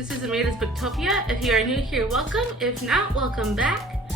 This is Amanda's Booktopia. If you are new here, welcome. If not, welcome back.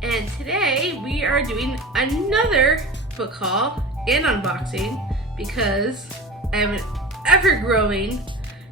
And today we are doing another book haul and unboxing because I have an ever-growing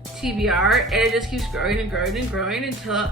TBR and it just keeps growing and growing and growing until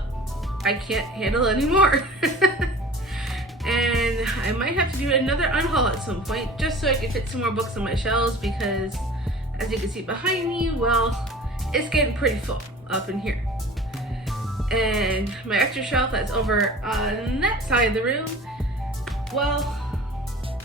I can't handle it anymore. And I might have to do another unhaul at some point just so I can fit some more books on my shelves because as you can see behind me, well, it's getting pretty full up in here. And my extra shelf that's over on that side of the room, well,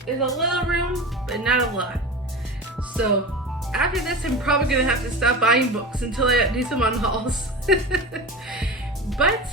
there's a little room, but not a lot. So after this, I'm probably gonna have to stop buying books until I do some unhauls. But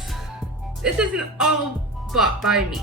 this isn't all bought by me.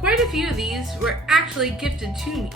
Quite a few of these were actually gifted to me,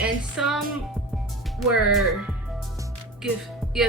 and some were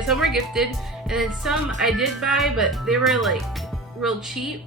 some were gifted, and then some I did buy, but they were like real cheap.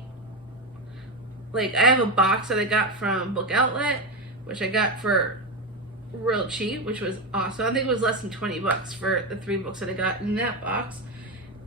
Like I have a box that I got from Book Outlet, which I got for real cheap, which was awesome. I think it was less than 20 bucks for the 3 books that I got in that box.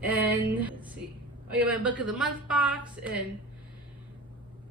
And let's see, I got my book of the month box, and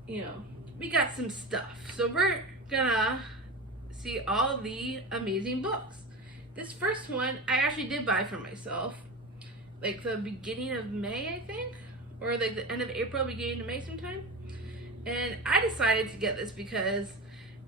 you know, we got some stuff. So we're gonna see all the amazing books. This first one I actually did buy for myself, like the beginning of May, I think, or like the end of April, beginning of May sometime. And I decided to get this because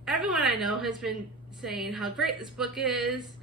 everyone I know has been saying how great this book is,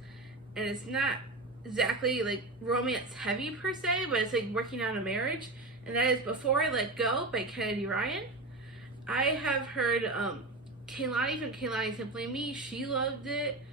and it's not exactly like romance heavy per se, but it's like working on a marriage, and that is Before I Let Go by Kennedy Ryan. I have heard Kaylani from Kaylani Simply Me, she loved it,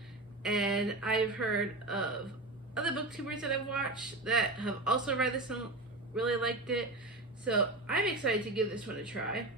and I've heard of other booktubers that I've watched that have also read this and really liked it, so I'm excited to give this one a try.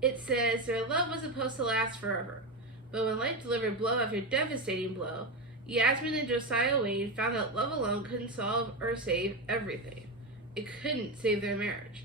It says, their love was supposed to last forever, but when life delivered blow after devastating blow, Yasmin and Josiah Wade found that love alone couldn't solve or save everything. It couldn't save their marriage.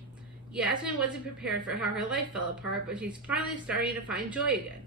Yasmin wasn't prepared for how her life fell apart, but she's finally starting to find joy again.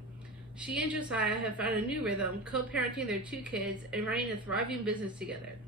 She and Josiah have found a new rhythm, co-parenting their 2 kids and running a thriving business together.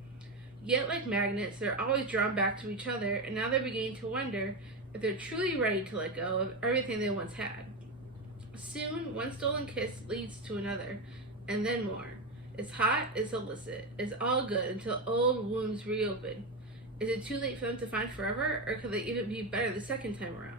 Yet like magnets, they're always drawn back to each other, and now they're beginning to wonder if they're truly ready to let go of everything they once had. Soon, one stolen kiss leads to another, and then more. It's hot, it's illicit, it's all good until old wounds reopen. Is it too late for them to find forever, or could they even be better the second time around?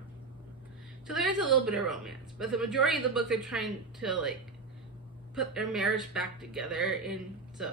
So there is a little bit of romance, but the majority of the book they're trying to like put their marriage back together, and so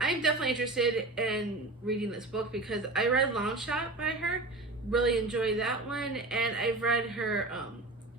I'm definitely interested in reading this book because I read Long Shot by her, really enjoyed that one, and I've read her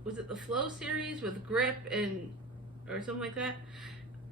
was it the Flow series with Grip and or something like that.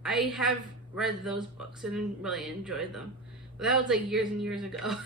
I have read those books and really enjoyed them. But that was like years and years ago.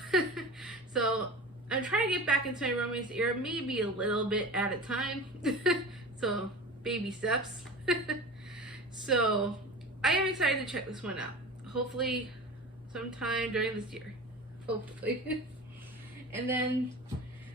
So I'm trying to get back into my romance era, maybe a little bit at a time. So baby steps. So I am excited to check this one out. Hopefully sometime during this year. Hopefully. And then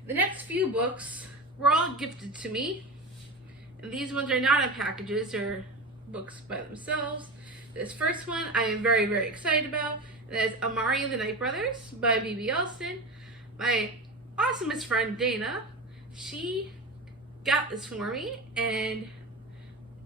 the next few books were all gifted to me. And these ones are not in packages, they're books by themselves. This first one I am very, very excited about. That is Amari and the Night Brothers by B.B. Elston. My awesomest friend Dana, she got this for me, and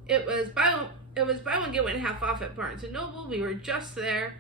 it was buy one get one half off at Barnes & Noble. We were just there,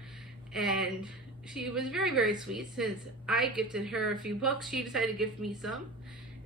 and she was very, very sweet. Since I gifted her a few books, she decided to gift me some.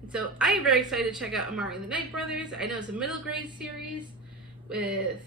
And so I am very excited to check out Amari and the Night Brothers. I know it's a middle grade series with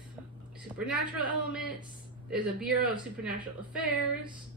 supernatural elements. There's a Bureau of Supernatural Affairs,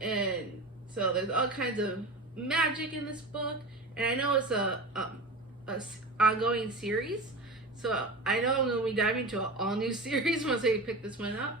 and so there's all kinds of magic in this book. And I know it's a ongoing series, so I know I'm going to be diving into an all new series once I pick this one up.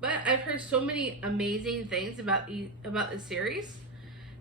But I've heard so many amazing things about this series,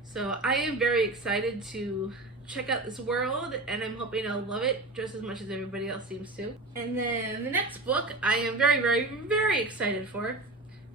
so I am very excited to check out this world, and I'm hoping I'll love it just as much as everybody else seems to. And then the next book I am very, very, very excited for,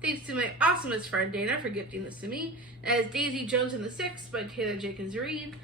thanks to my awesomest friend Dana for gifting this to me. That is Daisy Jones and the Six by Taylor Jenkins Reid.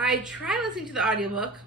I tried listening to the audiobook,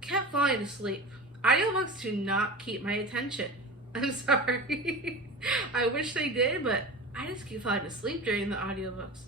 kept falling asleep. Audiobooks do not keep my attention. I'm sorry. I wish they did, but I just keep falling asleep during the audiobooks.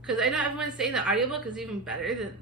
Because I know everyone's saying the audiobook is even better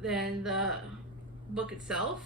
than the book itself.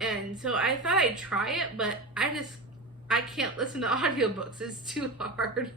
And so I thought I'd try it, but I can't listen to audiobooks. It's too hard.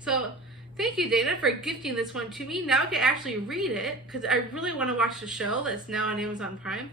So thank you, Dana, for gifting this one to me. Now I can actually read it because I really want to watch the show that's now on Amazon Prime.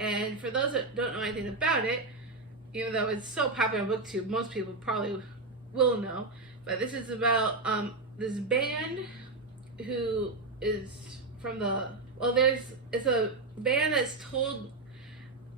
And for those that don't know anything about it, even though it's so popular on BookTube, most people probably will know. But this is about this band who is from the, well, it's a band that's told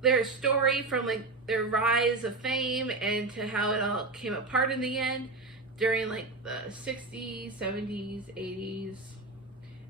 their story from like their rise of fame and to how it all came apart in the end during like the 60s, 70s, 80s.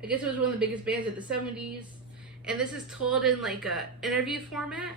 I guess it was one of the biggest bands of the 70s. And this is told in like a interview format,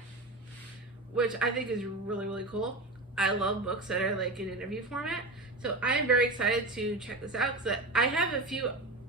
which I think is really, really cool. I love books that are like in interview format. So I am very excited to check this out because I have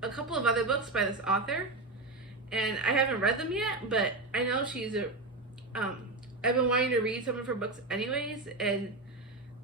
a couple of other books by this author, and I haven't read them yet, but I know she's I've been wanting to read some of her books anyways, and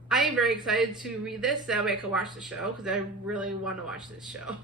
I am very excited to read this. That way I can watch the show because I really want to watch this show.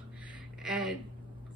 And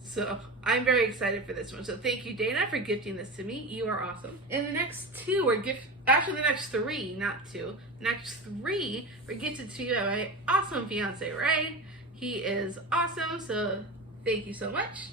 so I'm very excited for this one. So thank you, Dana, for gifting this to me. You are awesome. And the next two were actually the next three, not two. The next three were gifted to you by my awesome fiance, Ray. He is awesome, so thank you so much.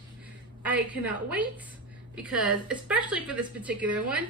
I cannot wait because, especially for this particular one,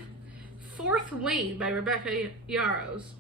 Fourth Wing by Rebecca Yarros.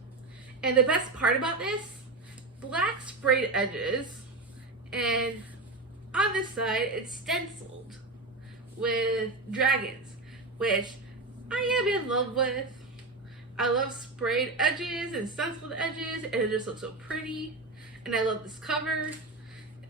And the best part about this, black sprayed edges, and on this side it's stenciled with dragons, which I am in love with. I love sprayed edges and stenciled edges, and it just looks so pretty. And I love this cover,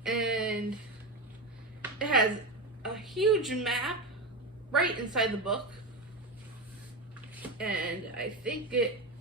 and it has a huge map right inside the book. And I think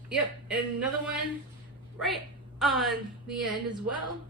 yep, and another one right on the end as well.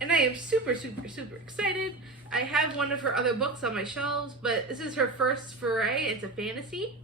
And I am super, super, super excited. I have one of her other books on my shelves, but this is her first foray. It's a fantasy,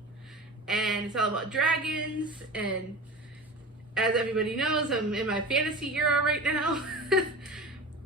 and it's all about dragons. And as everybody knows, I'm in my fantasy era right now.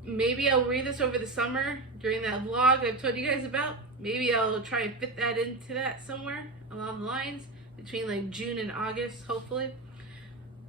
Maybe I'll read this over the summer during that vlog I've told you guys about. Maybe I'll try and fit that into that somewhere along the lines between like June and August, hopefully.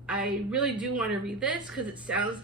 I really do want to read this because it sounds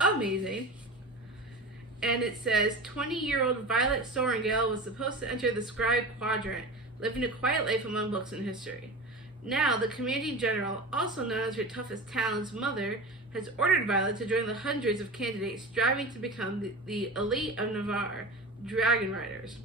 amazing. And it says, 20-year-old Violet Sorrengail was supposed to enter the Scribe Quadrant, living a quiet life among books and history. Now, the commanding general, also known as her toughest talent's mother, has ordered Violet to join the hundreds of candidates striving to become the elite of Navarre, dragon riders.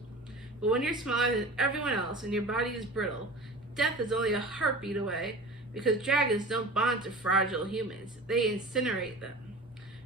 But when you're smaller than everyone else and your body is brittle, death is only a heartbeat away, because dragons don't bond to fragile humans, they incinerate them.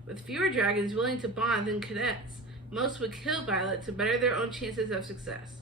With fewer dragons willing to bond than cadets, most would kill Violet to better their own chances of success.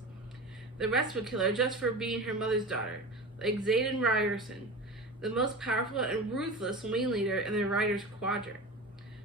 The rest would kill her just for being her mother's daughter, like Xaden Ryerson, the most powerful and ruthless wing leader in the Riders' Quadrant.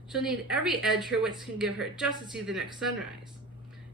She'll need every edge her wits can give her just to see the next sunrise.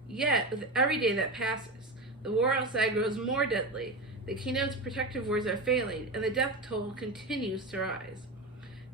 Yet, with every day that passes, the war outside grows more deadly, the kingdom's protective wards are failing, and the death toll continues to rise.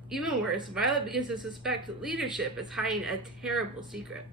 Even worse, Violet begins to suspect that leadership is hiding a terrible secret.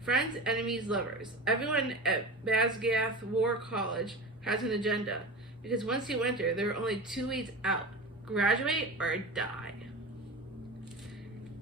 Friends, enemies, lovers, everyone at Basgath War College has an agenda, because once you enter, there are only 2 ways out: graduate or die.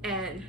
And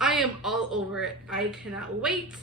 I am all over it. I cannot wait.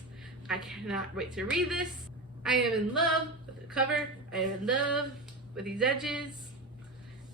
I cannot wait to read this. I am in love with the cover. I am in love with these edges.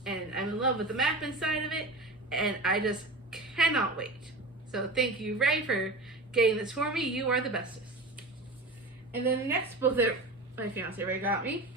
And I'm in love with the map inside of it. And I just cannot wait. So thank you, Ray, for getting this for me. You are the bestest. And then the next book that my fiance Ray got me,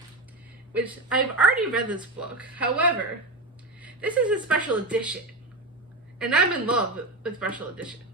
which I've already read this book. However, this is a special edition. And I'm in love with special editions.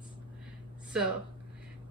So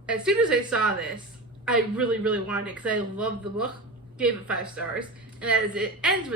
as soon as I saw this, I really, really wanted it because I loved the book. Gave it 5 stars. And that is It Ends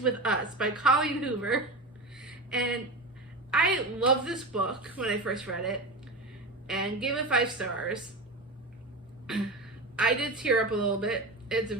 With Us by Colleen Hoover. And I loved this book when I first read it and gave it 5 stars. I did tear up a little bit. It's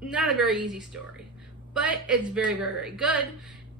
not a very easy story, but it's very, very, very good.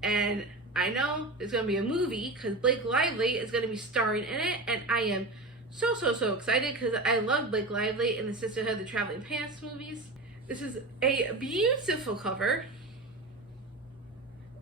And I know there's going to be a movie because Blake Lively is going to be starring in it, and I am so excited because I love Blake Lively in the Sisterhood of the Traveling Pants movies. This is a beautiful cover,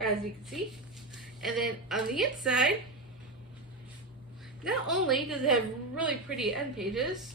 as you can see. And then on the inside, not only does it have really pretty end pages,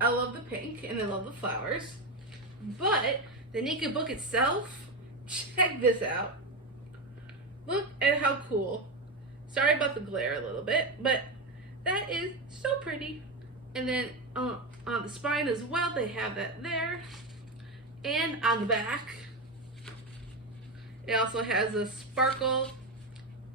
I love the pink and I love the flowers, but the naked book itself, check this out. Look at how cool. Sorry about the glare a little bit, but that is so pretty. And then on the spine as well, they have that there. And on the back, it also has a sparkle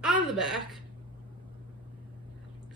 on the back.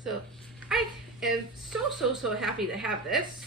So I am so happy to have this,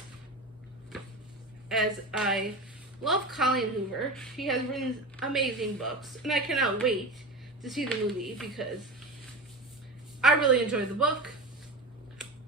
as I love Colleen Hoover. She has written amazing books, and I cannot wait to see the movie because I really enjoyed the book,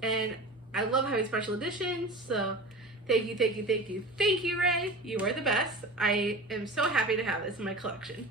and I love having special editions. So thank you, Ray. You are the best. I am so happy to have this in my collection.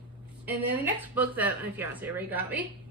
And then the next book that my fiance Ray got me,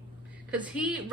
because he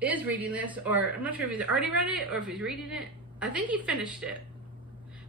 is reading this, or I'm not sure if he's already read it or if he's reading it. I think he finished it,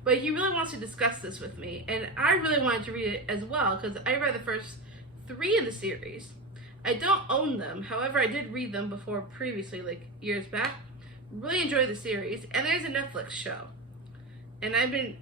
but he really wants to discuss this with me, and I really wanted to read it as well because I read the first 3 in the series. I don't own them, however I did read them before previously, like years back. Really enjoyed the series, and there's a Netflix show, and I've been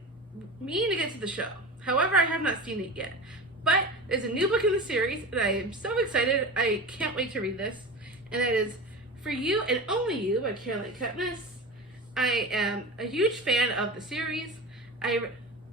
meaning to get to the show. However, I have not seen it yet. But there's a new book in the series, and I am so excited. I can't wait to read this. And that is For You and Only You by Caroline Kepnes. I am a huge fan of the series. I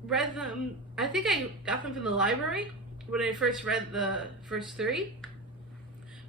read them, I think I got them from the library when I first read the first 3.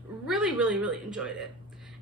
Really enjoyed it.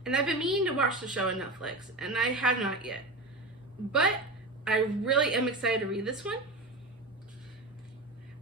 And I've been meaning to watch the show on Netflix, and I have not yet. But I really am excited to read this one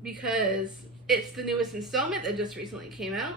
because it's the newest installment that just recently came out.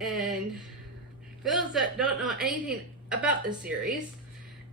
And for those that don't know anything about this series,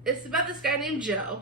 it's about this guy named Joe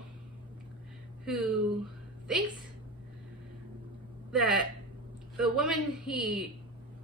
who thinks that the woman he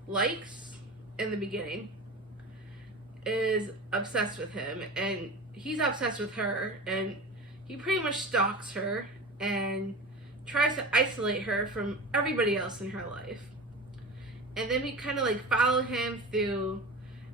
likes in the beginning is obsessed with him, and he's obsessed with her, and he pretty much stalks her and tries to isolate her from everybody else in her life. And then we kind of like follow him through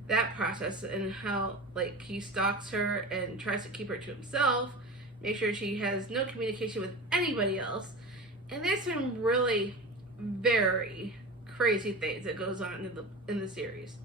that process and how like he stalks her and tries to keep her to himself, make sure she has no communication with anybody else. And there's some really very crazy things that goes on in the series.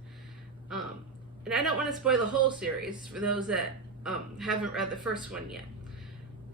And I don't want to spoil the whole series for those that haven't read the first one yet.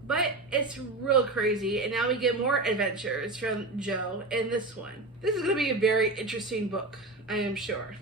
But it's real crazy, and now we get more adventures from Joe in this one. This is going to be a very interesting book, I am sure.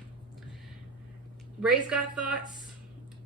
Ray's got thoughts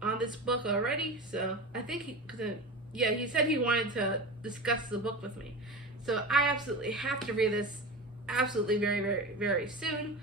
on this book already, so I think he said he wanted to discuss the book with me. So I absolutely have to read this absolutely very soon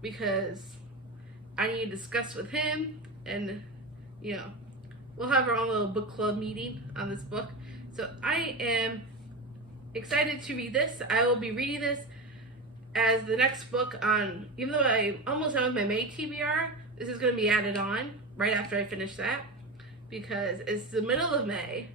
because I need to discuss with him, and you know, we'll have our own little book club meeting on this book. So I am excited to read this. I will be reading this as the next book on, even though I'm almost done with my May TBR, this is going to be added on right after I finish that because it's the middle of May,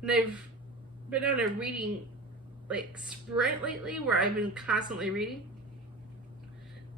and I've been on a reading like sprint lately where I've been constantly reading.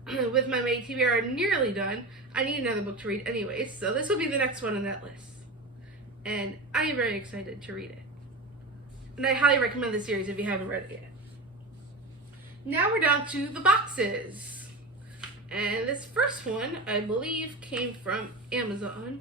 With my May TBR nearly done, I need another book to read anyways, so this will be the next one on that list. And I am very excited to read it. And I highly recommend the series if you haven't read it yet. Now we're down to the boxes. And this first one, I believe, came from Amazon.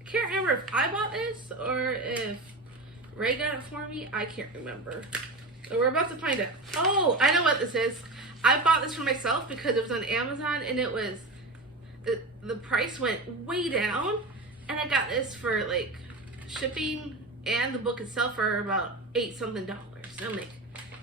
I can't remember if I bought this or if Ray got it for me. I can't remember. So we're about to find out. Oh, I know what this is. I bought this for myself because it was on Amazon, and it was, the price went way down. And I got this for like shipping and the book itself for about $8-something. So I'm like,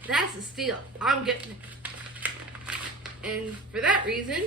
that's a steal. I'm getting it. And for that reason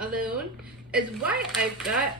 alone is why I've got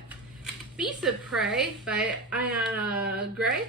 Beasts of Prey by Ayana Gray.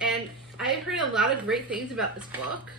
And I've heard a lot of great things about this book.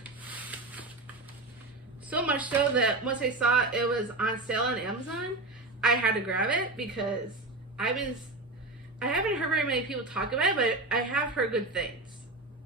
So much so that once I saw it was on sale on Amazon, I had to grab it because I haven't heard very many people talk about it, but I have heard good things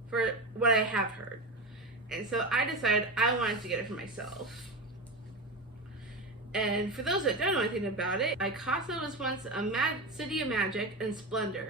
for what I have heard. And so I decided I wanted to get it for myself. And for those that don't know anything about it, Icosa was once a city of magic and splendor.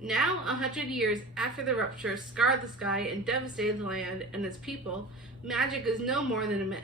Now, 100 years after the rupture scarred the sky and devastated the land and its people, magic is no more than a myth.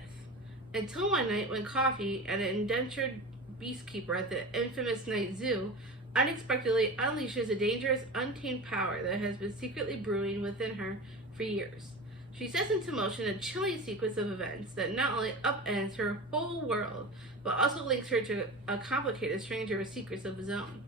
Until one night when Coffee, an indentured beastkeeper at the infamous Night Zoo, unexpectedly unleashes a dangerous, untamed power that has been secretly brewing within her for years. She sets into motion a chilling sequence of events that not only upends her whole world, but also links her to a complicated stranger with secrets of his own.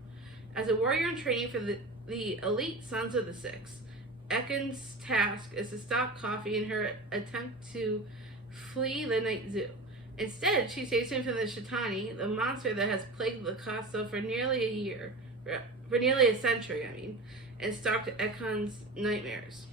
As a warrior in training for the elite Sons of the Six, Ekken's task is to stop Coffee in her attempt to flee the Night Zoo. Instead, she saves him from the Shitani, the monster that has plagued the castle for nearly a century, and stalked Ekken's nightmares.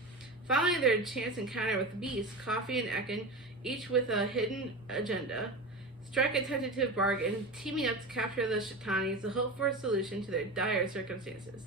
Following their chance encounter with the beast, Coffee and Ekken, each with a hidden agenda, strike a tentative bargain, teaming up to capture the Shitanis to hope for a solution to their dire circumstances.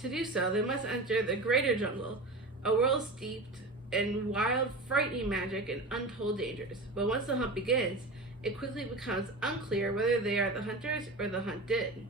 To do so, they must enter the Greater Jungle, a world steeped in wild, frightening magic and untold dangers. But once the hunt begins, it quickly becomes unclear whether they are the hunters or the hunted.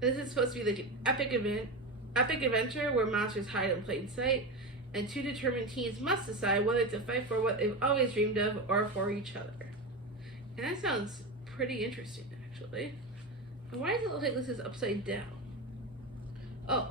This is supposed to be like an epic adventure where monsters hide in plain sight, and two determined teens must decide whether to fight for what they've always dreamed of or for each other. And that sounds pretty interesting, actually. And why does it look like this is upside down? Oh.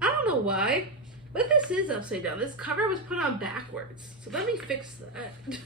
I don't know why, but this is upside down. This cover was put on backwards. So let me fix that.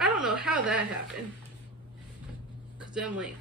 I don't know how that happened. Because I'm like,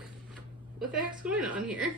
what the heck's going on here?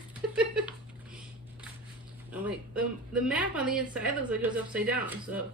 I'm like, the map on the inside looks like it was upside down. So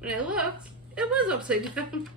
when I looked, it was upside down.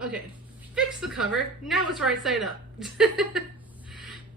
Okay, fix the cover. Now it's right side up.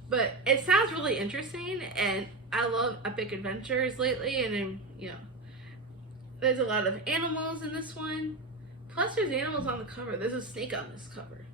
But it sounds really interesting, and I love epic adventures lately, and there's a lot of animals in this one. Plus there's animals on the cover. There's a snake on this cover.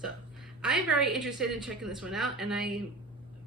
So I'm very interested in checking this one out, and I'm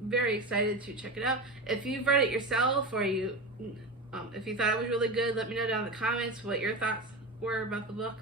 very excited to check it out. If you've read it yourself, or if you thought it was really good, let me know down in the comments what your thoughts were about the book.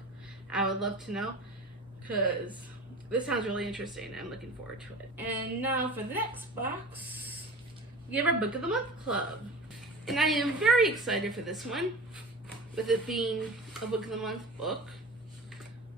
I would love to know, because this sounds really interesting. I'm looking forward to it. And now for the next box, we have our Book of the Month Club. And I am very excited for this one, with it being a Book of the Month book.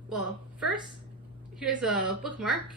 Well, first, here's a bookmark.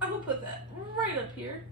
I'm gonna put that right up here.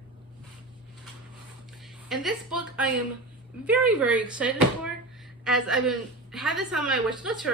And this book I am very, very excited for, as I've had this on my wish list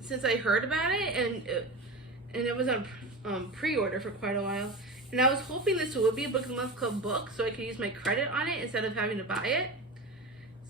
since I heard about it, and it was on pre-order for quite a while. And I was hoping this would be a Book of the Month Club book, so I could use my credit on it instead of having to buy it.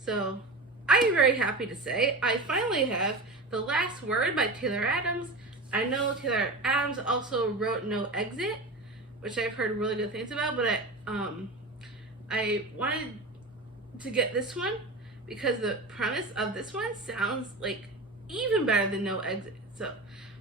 So I am very happy to say I finally have The Last Word by Taylor Adams. I know Taylor Adams also wrote No Exit, which I've heard really good things about, but I wanted to get this one because the premise of this one sounds like even better than No Exit. So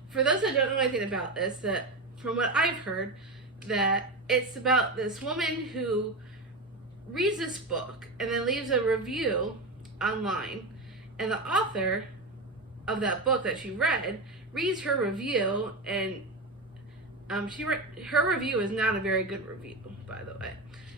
for those that don't know anything about this, that from what I've heard, that it's about this woman who reads this book and then leaves a review online, and the author of that book that she read reads her review, and her review is not a very good review, by the way.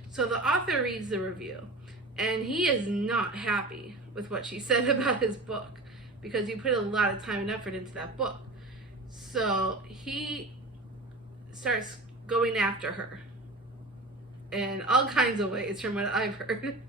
So the author reads the review, and he is not happy with what she said about his book, because he put a lot of time and effort into that book. So he starts going after her in all kinds of ways, from what I've heard.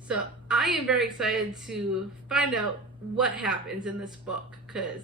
So I am very excited to find out what happens in this book, because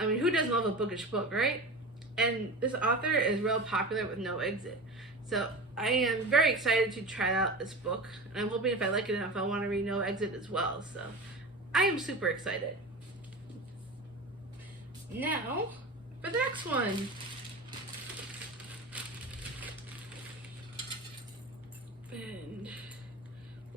who doesn't love a bookish book, right? And this author is real popular with No Exit. So I am very excited to try out this book, and I'm hoping if I like it enough, I want to read No Exit as well. So I am super excited. Now for the next one. And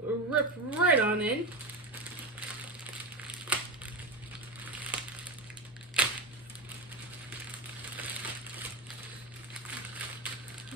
we'll rip right on in.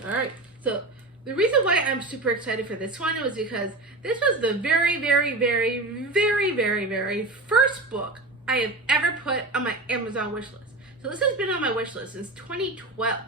Alright, so the reason why I'm super excited for this one was because this was the very, very, very, very, very, very first book I have ever put on my Amazon wish list. So this has been on my wish list since 2012.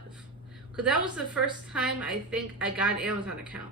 Because that was the first time I think I got an Amazon account.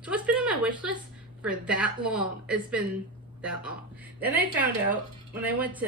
So it's been on my wish list for that long. It's been that long. Then I found out when I went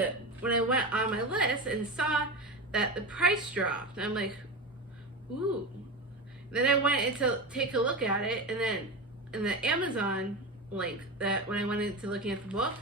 on my list and saw that the price dropped. I'm like, ooh. Then I went in to take a look at it, and then in the Amazon link that when I went into looking at the book,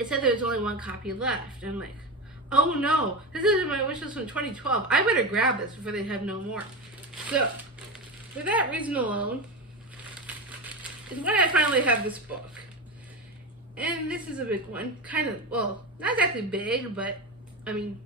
it said there was only one copy left. And I'm like, oh no, this is my wish list from 2012. I better grab this before they have no more. So, for that reason alone, is why I finally have this book. And this is a big one. Kind of, well, not exactly big, but, I mean,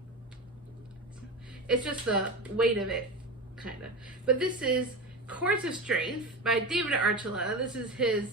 it's just the weight of it, kind of. But this is Chords of Strength by David Archuleta. This is his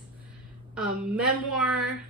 memoir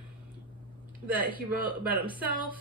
that he wrote about himself,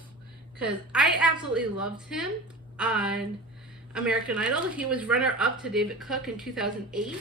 because I absolutely loved him on American Idol. He was runner-up to David Cook in 2008,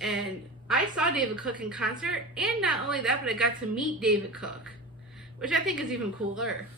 and I saw David Cook in concert, and not only that, but I got to meet David Cook, which I think is even cooler.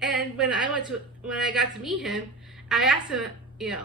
And when I got to meet him, I asked him, you know,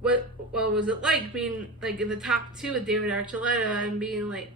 what was it like being like in the top 2 with David Archuleta, and being like,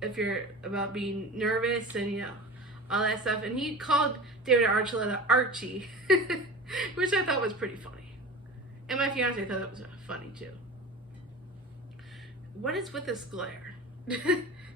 if you're about being nervous and, you know, all that stuff. And he called David Archuleta Archie, which I thought was pretty funny. And my fiance thought it was funny too. What is with this glare?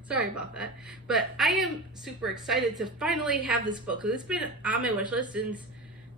Sorry about that. But I am super excited to finally have this book, because it's been on my wish list since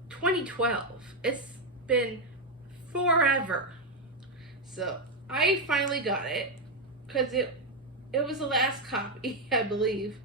2012. It's been forever. So I finally got it, because it was the last copy, I believe.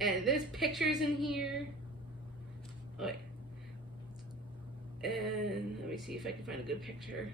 And there's pictures in here. Oh, wait. And let me see if I can find a good picture.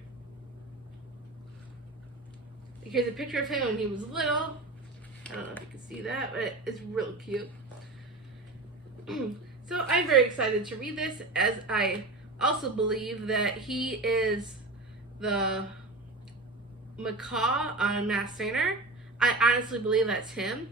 Here's a picture of him when he was little. I don't know if you can see that, but it's real cute. So I'm very excited to read this, as I also believe that he is the macaw on Masked Singer. I honestly believe that's him.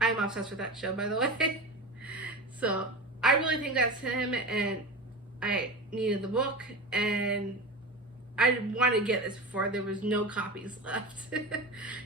I'm obsessed with that show, by the way. So I really think that's him, and I needed the book, and I wanted to get this before there was no copies left.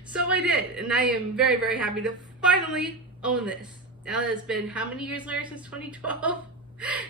So I did, and I am very, very happy to finally own this. Now that it's been how many years later since 2012?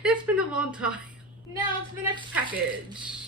It's been a long time. Now to the next package.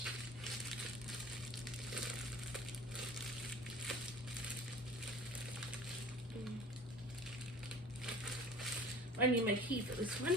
I need my key for this one.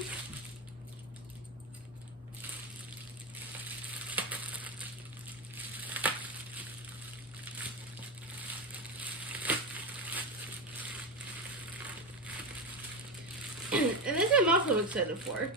And this I'm also excited for,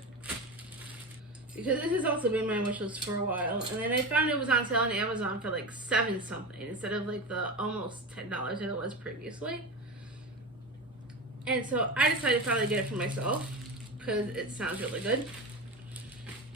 because this has also been my wish list for a while. And then I found it was on sale on Amazon for like $7 something instead of like the almost $10 that it was previously. And so I decided to finally get it for myself, because it sounds really good.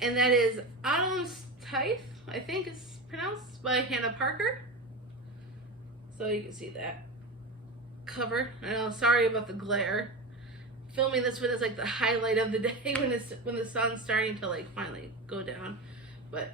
And that is Autumn's Tithe, I think it's pronounced, by Hannah Parker. So you can see that cover. I know, sorry about the glare. Filming this one is like the highlight of the day when the sun's starting to like finally go down. But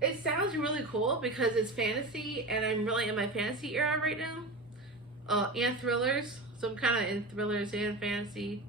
it sounds really cool because it's fantasy, and I'm really in my fantasy era right now. And thrillers. So I'm kind of in thrillers and fantasy.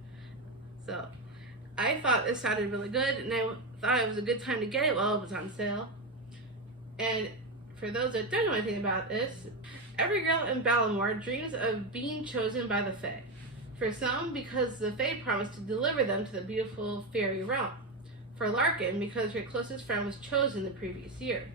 So I thought this sounded really good, and I thought it was a good time to get it while it was on sale. And for those that don't know anything about this, every girl in Balamore dreams of being chosen by the Fae. For some, because the Fae promised to deliver them to the beautiful fairy realm. For Larkin, because her closest friend was chosen the previous year.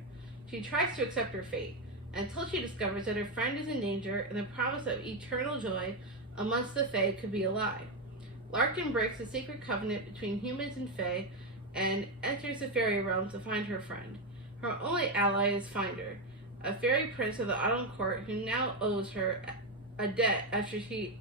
She tries to accept her fate, until she discovers that her friend is in danger, and the promise of eternal joy amongst the Fae could be a lie. Larkin breaks the sacred covenant between humans and Fae, and enters the fairy realm to find her friend. Her only ally is Finder, a fairy prince of the Autumn Court who now owes her a debt after she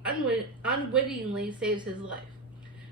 unwittingly saves his life.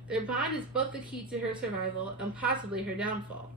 Their bond is both the key to her survival and possibly her downfall.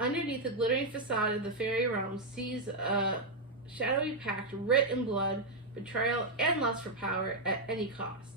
underneath the glittering facade of the fairy realm sees a shadowy pact writ in blood, betrayal, and lust for power at any cost.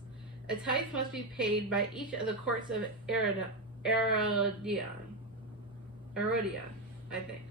A tithe must be paid by each of the courts of Erodion, I think.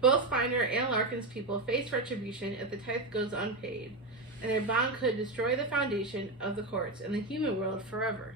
Both Finder and Larkin's people face retribution if the tithe goes unpaid, and their bond could destroy the foundation of the courts and the human world forever.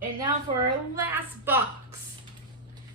And now for our last box.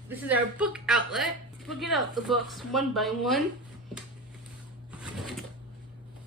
This is our book outlet. We'll get out the books one by one.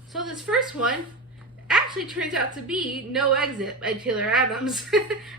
So this first one actually turns out to be No Exit by Taylor Adams.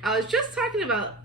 I was just talking about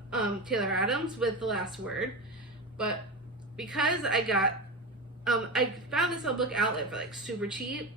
Taylor Adams with The Last Word, but because I found this on Book Outlet for like super cheap,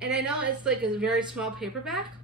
and I know it's like a very small paperback,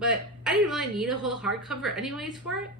but I didn't really need a whole hardcover anyways for it,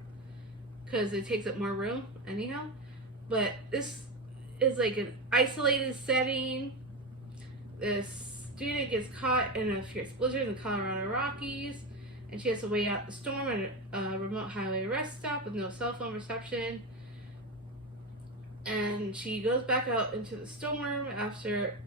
because it takes up more room anyhow. But this is like an isolated setting. This student gets caught in a fierce blizzard in the Colorado Rockies, and she has to wait out the storm at a remote highway rest stop with no cell phone reception. And she goes back out into the storm after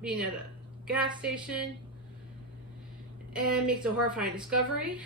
being at a gas station and makes a horrifying discovery.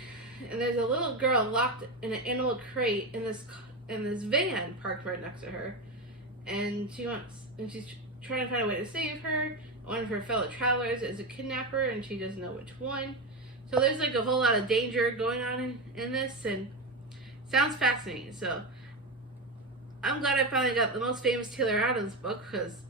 And there's a little girl locked in an animal crate in this van parked right next to her, and she's trying to find a way to save her. One of her fellow travelers is a kidnapper, and she doesn't know which one. So there's like a whole lot of danger going on in this, and it sounds fascinating. So I'm glad I finally got the most famous Taylor Adams book, because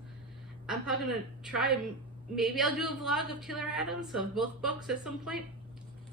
I'm probably gonna try. Maybe I'll do a vlog of Taylor Adams of both books at some point.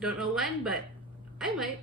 Don't know when, but I might.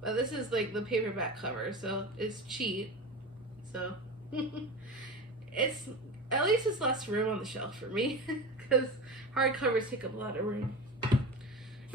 But this is like the paperback cover, so it's cheap. So it's at least it's less room on the shelf for me, because hardcovers take up a lot of room.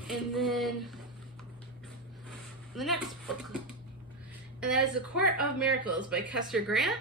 And then the next book, and that is The Court of Miracles by Kester Grant.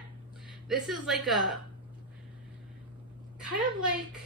This is like a kind of like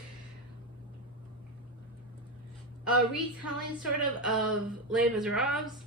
a retelling sort of Les Miserables,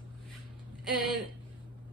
and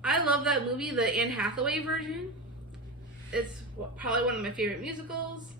I love that movie, the Anne Hathaway version. It's probably one of my favorite musicals,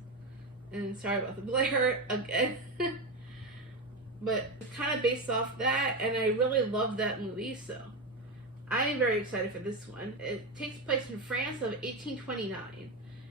and sorry about the glare again. But it's kind of based off that, and I really love that movie, so I am very excited for this one. It takes place in France of 1829.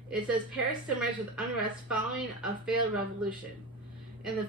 It says Paris simmers with unrest following a failed revolution. In the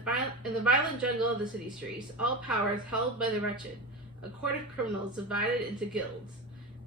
violent jungle of the city streets, all power is held by the wretched, a court of criminals divided into guilds.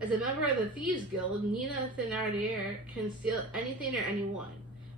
As a member of the Thieves Guild, Nina Thénardier can steal anything or anyone.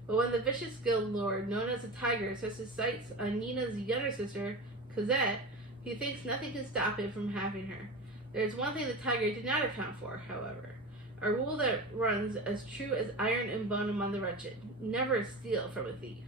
But when the vicious guild lord, known as the Tiger, sets his sights on Nina's younger sister, Cosette, he thinks nothing can stop him from having her. There is one thing the Tiger did not account for, however. A rule that runs as true as iron and bone among the wretched. Never steal from a thief.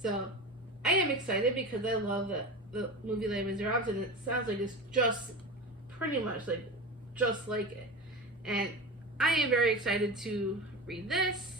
So, I am excited because I love the movie Les Miserables, and it sounds like it's just pretty much like just like it. And I am very excited to read this.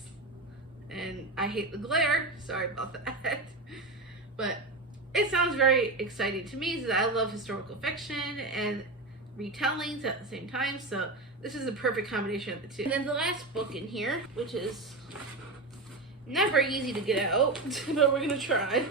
And I hate the glare. Sorry about that. But it sounds very exciting to me, because I love historical fiction and retellings at the same time. So this is a perfect combination of the two. And then the last book in here, which is never easy to get out, but we're gonna try.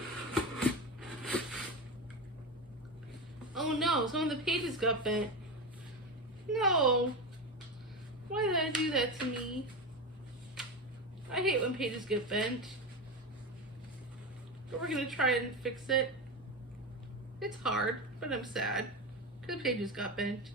Oh no, some of the pages got bent. No. Why did I do that to me? I hate when pages get bent. But we're gonna try and fix it. It's hard, but I'm sad, because the pages got bent.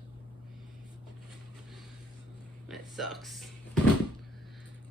That sucks.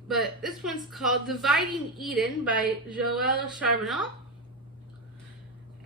But this one's called Dividing Eden by Joelle Charbonneau.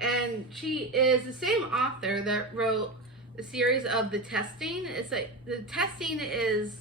And she is the same author that wrote the series of The Testing. It's like, The Testing is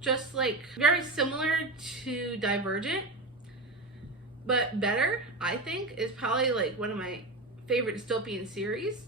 just like very similar to Divergent, but better, I think. Is probably like one of my favorite dystopian series.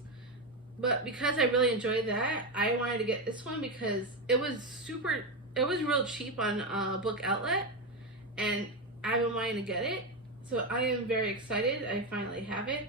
But because I really enjoyed that, I wanted to get this one because it was real cheap on Book Outlet, and I've been wanting to get it. So I am very excited. I finally have it.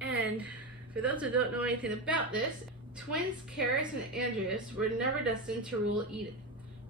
And for those who don't know anything about this, twins Karis and Andreas were never destined to rule Eden.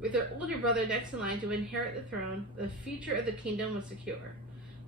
With their older brother next in line to inherit the throne, the future of the kingdom was secure.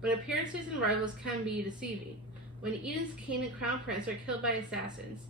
But appearances and rivals can be deceiving. When Eden's king and crown prince are killed by assassins,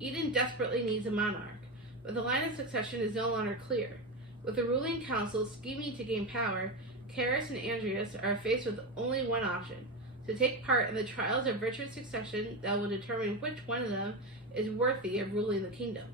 Eden desperately needs a monarch, but the line of succession is no longer clear. With the ruling council scheming to gain power, Caris and Andreas are faced with only one option: to take part in the trials of virtuous succession that will determine which one of them is worthy of ruling the kingdom.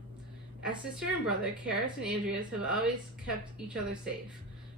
As sister and brother, Caris and Andreas have always kept each other safe,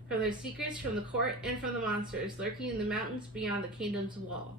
from their secrets from the court and from the monsters lurking in the mountains beyond the kingdom's wall.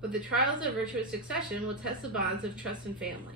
But the trials of virtuous succession will test the bonds of trust and family.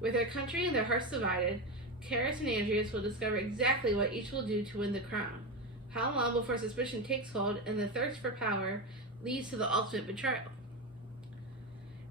With their country and their hearts divided, Caris and Andreas will discover exactly what each will do to win the crown. How long before suspicion takes hold and the thirst for power leads to the ultimate betrayal?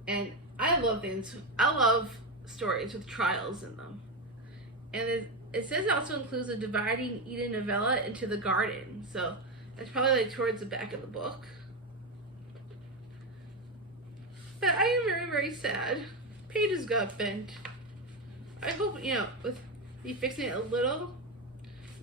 And I love stories with trials in them. And it says it also includes a dividing Eden novella into the garden. So that's probably like towards the back of the book. But I am very, very sad. Pages got bent. I hope, with me fixing it a little,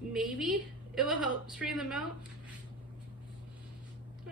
maybe it will help straighten them out.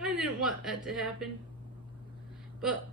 I didn't want that to happen. But,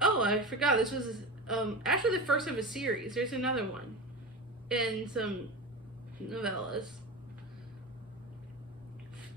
oh, I forgot. This was actually the first of a series. There's another one in some novellas.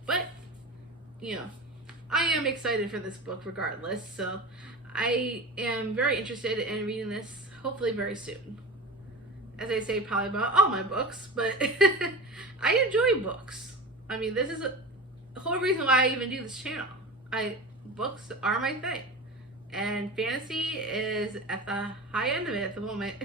But, I am excited for this book regardless. So, I am very interested in reading this, hopefully very soon. As I say, probably about all my books, but I enjoy books. I mean, this is the whole reason why I even do this channel. Books are my thing. And fantasy is at the high end of it at the moment.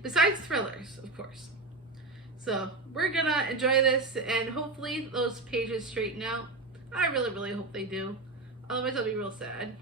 Besides thrillers, of course. So, we're gonna enjoy this, and hopefully those pages straighten out. I really, really hope they do. Otherwise, I'll be real sad.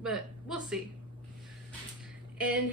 But we'll see. And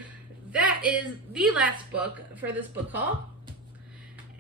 that is the last book for this book haul.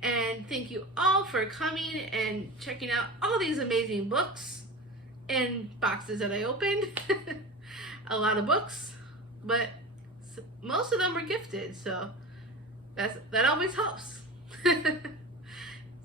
And thank you all for coming and checking out all these amazing books and boxes that I opened. A lot of books, but most of them were gifted, so that always helps.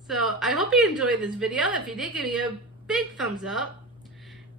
So I hope you enjoyed this video. If you did, give me a big thumbs up.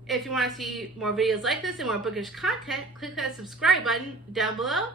If you want to see more videos like this and more bookish content, click that subscribe button down below.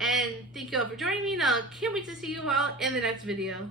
And thank you all for joining me, and I can't wait to see you all in the next video.